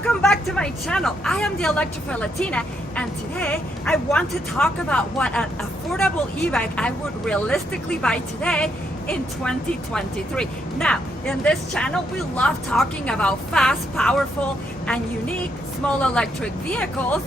Welcome back to my channel. I am the Electrified Latina, and today I want to talk about what an affordable e-bike I would realistically buy today in 2023. Now, in this channel, we love talking about fast, powerful, and unique small electric vehicles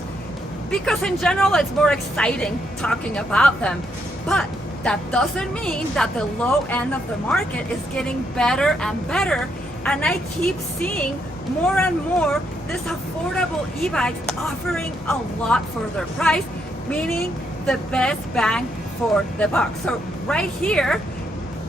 because in general, it's more exciting talking about them. But that doesn't mean that the low end of the market is getting better and better, and I keep seeing more and more this affordable e-bikes offering a lot for their price, meaning the best bang for the buck. So right here,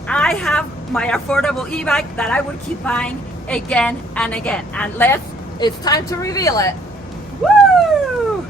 I have my affordable e-bike that I would keep buying again and again. And it's time to reveal it. Woo!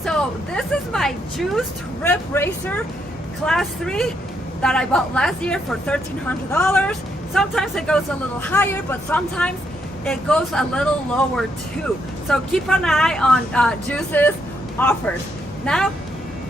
So this is my Juiced Ripracer Class 3 that I bought last year for $1,300. Sometimes it goes a little higher, but sometimes it goes a little lower too. So keep an eye on Juice's offers. Now,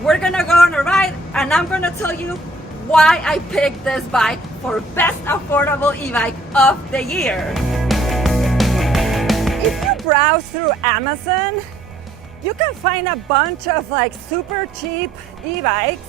we're gonna go on a ride and I'm gonna tell you why I picked this bike for best affordable e-bike of the year. If you browse through Amazon, you can find a bunch of like super cheap e-bikes,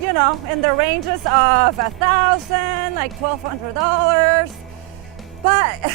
you know, in the ranges of $1,000, like $1,200. But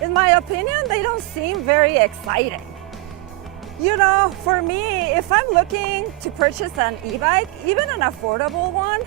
in my opinion, they don't seem very exciting. You know, for me, if I'm looking to purchase an e-bike, even an affordable one,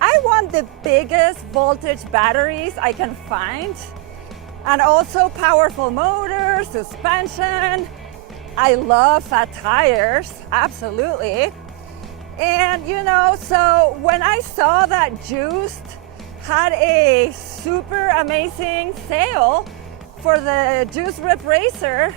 I want the biggest voltage batteries I can find, and also powerful motors, suspension. I love fat tires, absolutely. And you know, so when I saw that Juiced had a super amazing sale for the Juiced Ripracer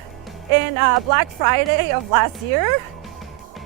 in Black Friday of last year,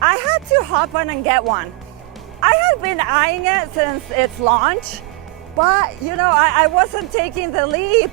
I had to hop on and get one. I had been eyeing it since its launch, but you know, I wasn't taking the leap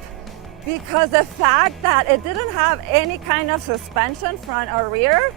because the fact that it didn't have any kind of suspension, front or rear,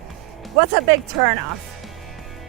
was a big turnoff.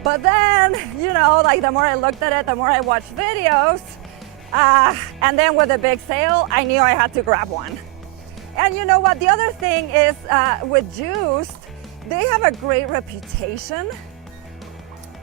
But then, you know, like the more I looked at it, the more I watched videos, and then with the big sale, I knew I had to grab one. And you know what, the other thing is with Juiced, they have a great reputation,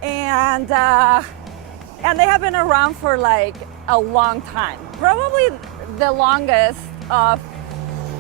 and they have been around for like a long time, probably the longest of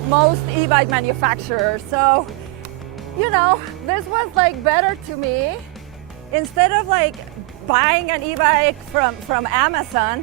most e-bike manufacturers. So, you know, this was like better to me. Instead of like buying an e-bike from Amazon,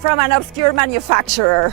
from an obscure manufacturer.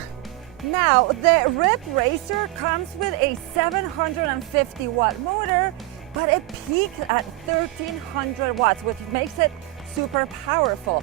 Now, the Ripracer comes with a 750 watt motor, but it peaks at 1300 watts, which makes it super powerful.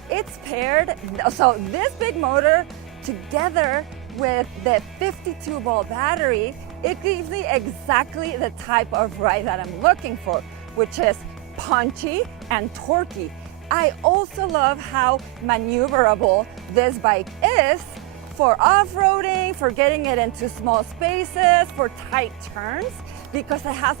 It's paired, so this big motor together with the 52 volt battery, it gives me exactly the type of ride that I'm looking for, which is punchy and torquey. I also love how maneuverable this bike is for off-roading, for getting it into small spaces, for tight turns, because it has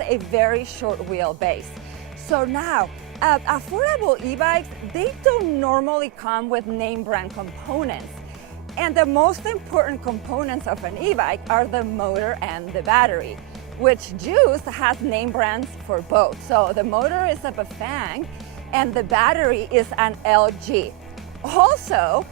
a very short wheelbase. So now, affordable e-bikes, they don't normally come with name brand components. And the most important components of an e-bike are the motor and the battery, which Juiced has name brands for both. So the motor is a Bafang and the battery is an LG. Also,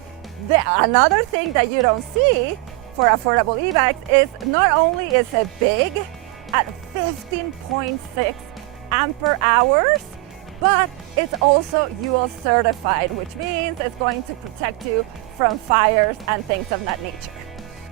another thing that you don't see for affordable e-bikes is not only is it big at 15.6 ampere hours, but it's also UL certified, which means it's going to protect you from fires and things of that nature.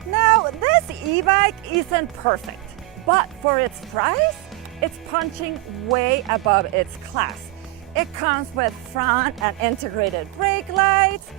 Now, this e-bike isn't perfect, but for its price, it's punching way above its class. It comes with front and integrated brake lights,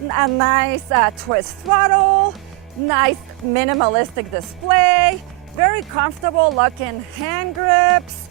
a nice twist throttle, nice minimalistic display, very comfortable looking hand grips.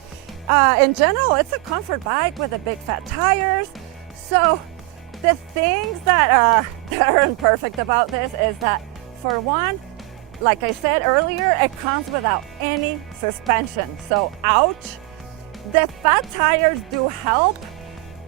In general, it's a comfort bike with the big fat tires. So the things that aren't perfect about this is that, for one, like I said earlier, it comes without any suspension. So ouch. The fat tires do help,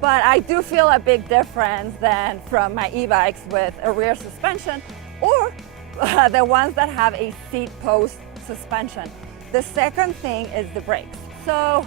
but I do feel a big difference than from my e-bikes with a rear suspension or the ones that have a seat post suspension. The second thing is the brakes. So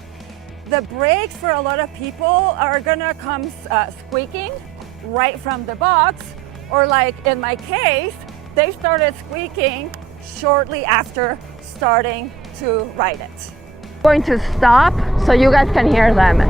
the brakes for a lot of people are gonna come squeaking right from the box, or like in my case, they started squeaking shortly after starting to ride it. I'm going to stop so you guys can hear them.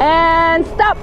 And stop.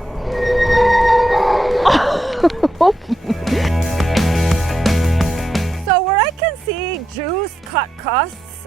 So where I can see Juice cut costs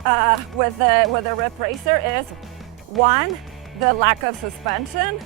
with the Ripracer is, one, the lack of suspension.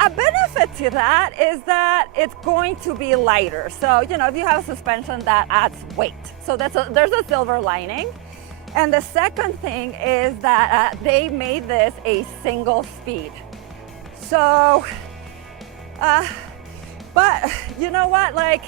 A benefit to that is that it's going to be lighter. So, you know, if you have suspension, that adds weight. So there's a silver lining. And the second thing is that they made this a single speed. So, but you know what, like,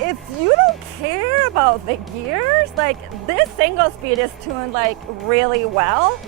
if you don't care about the gears, like this single speed is tuned like really well.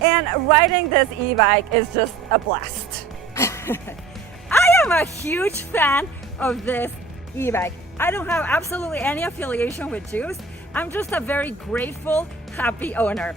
And riding this e-bike is just a blast. I am a huge fan of this e-bike. I don't have absolutely any affiliation with Juiced. I'm just a very grateful, happy owner.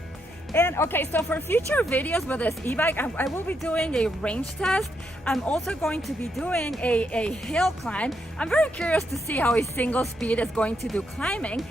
And okay, so for future videos with this e-bike, I will be doing a range test. I'm also going to be doing a hill climb. I'm very curious to see how a single speed is going to do climbing.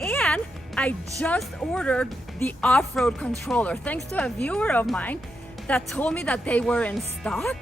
And I just ordered the off-road controller, thanks to a viewer of mine that told me that they were in stock.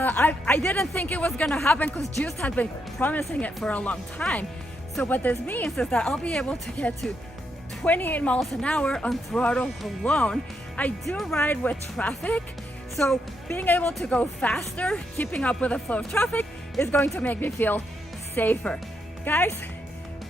I didn't think it was gonna happen because Juiced had been promising it for a long time. So what this means is that I'll be able to get to 28 miles an hour on throttle alone. I do ride with traffic, so being able to go faster, keeping up with the flow of traffic, is going to make me feel safer. Guys,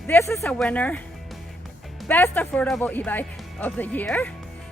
this is a winner. Best affordable e-bike of the year.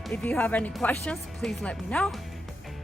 If you have any questions, please let me know.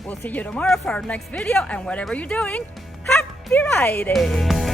We'll see you tomorrow for our next video, and whatever you're doing, happy riding!